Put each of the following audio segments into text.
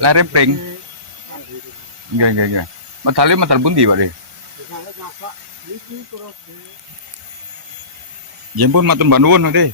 Lare pring. Nggih. Medale medal pundi, Pak De? Jempun matur nuwun, Pak De.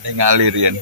Ningali riyen.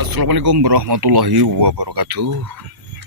Assalamualaikum warahmatullahi wabarakatuh.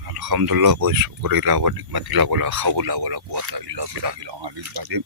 Alhamdulillah wa syukurillah wa nikmatillah wa la haula wa la quwata illa billahil aliyyil azim.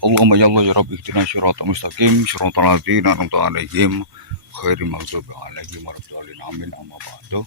Allahumma ya Allah ya Rabbi ihdina shiratal mustaqim shiratal ladzina an'amta 'alaihim ghairil maghdubi 'alaihim waladdallin amin amma ba'du.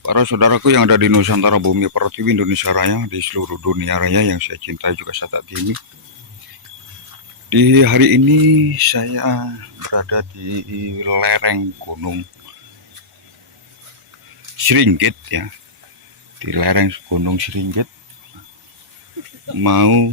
Para saudaraku yang ada di Nusantara Bumi Pertiwi Indonesia Raya, di seluruh dunia raya yang saya cintai juga saya taati. Di hari ini saya berada di lereng Gunung Seringgit ya, di lereng Gunung Seringgit, mau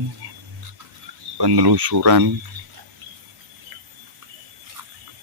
penelusuran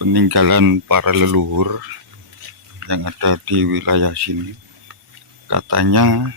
peninggalan para leluhur yang ada di wilayah sini. Katanya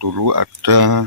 dulu ada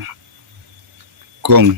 gong.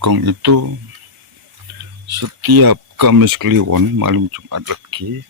Gong itu setiap Kamis Kliwon malam Jumat Legi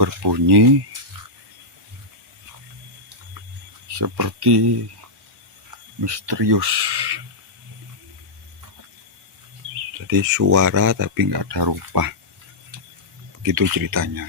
berbunyi seperti misterius. Jadi suara tapi nggak ada rupa. Begitu ceritanya.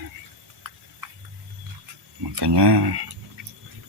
Makanya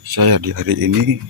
saya di hari ini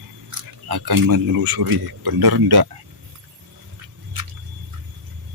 akan menelusuri bener enggak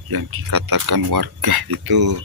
yang dikatakan warga itu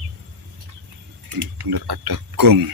benar ada gong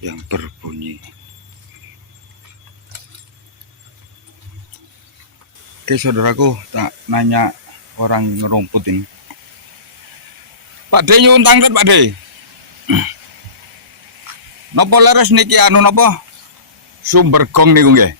yang berbunyi. Oke saudaraku, tak nanya orang ngerumput ini. Pak De nyuwun tanglet Pak De. Napa leres niki anu napa? Sumber gong niku nggih.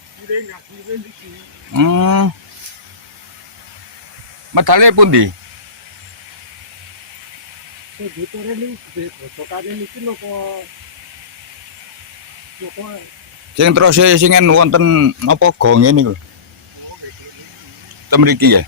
Medale pundi? Sing terus singen wonten napa gonge niku? Temriki ya?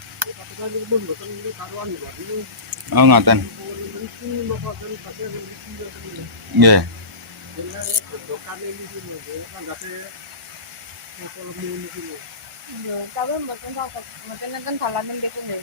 Oh ngaten. Nggih. Tapi mboten enten dalanan niku nggih.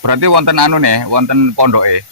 Berarti wonten anu nih, wonten pondoke.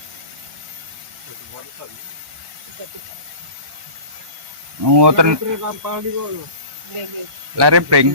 Wonten lare pring.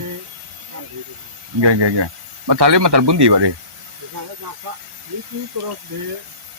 Nggih. Medale medal pundi, Pak De?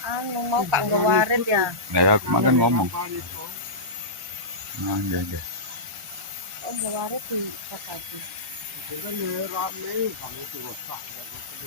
Anu mau Pak Gawarit ya. Nah, kemarin ngomong. Nah, nggih. Oh, Gawarit di Pakati.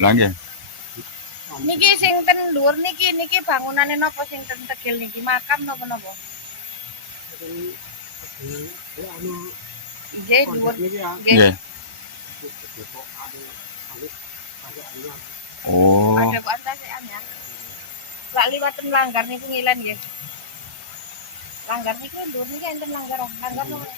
Lah nggih. Niki sing ten dhuwur niki bangunane napa sing ten tegel niki makam napa? Nggih, dhuwur. Nggih. Oh. Ada pantasean ya. Lak liwaten langgar niku ngilen nggih. Langgar niku dhuwur niki enten langgar napa?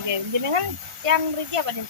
Nggih, jenengan yang mriki apa, Den?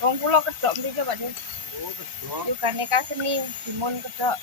Wong kula kedok mriki, Pak, Den. Oh, kedok. Yugane kaseni dimun kedok.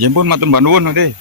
Jempun matur nuwun, De.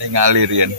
Ningali riyen.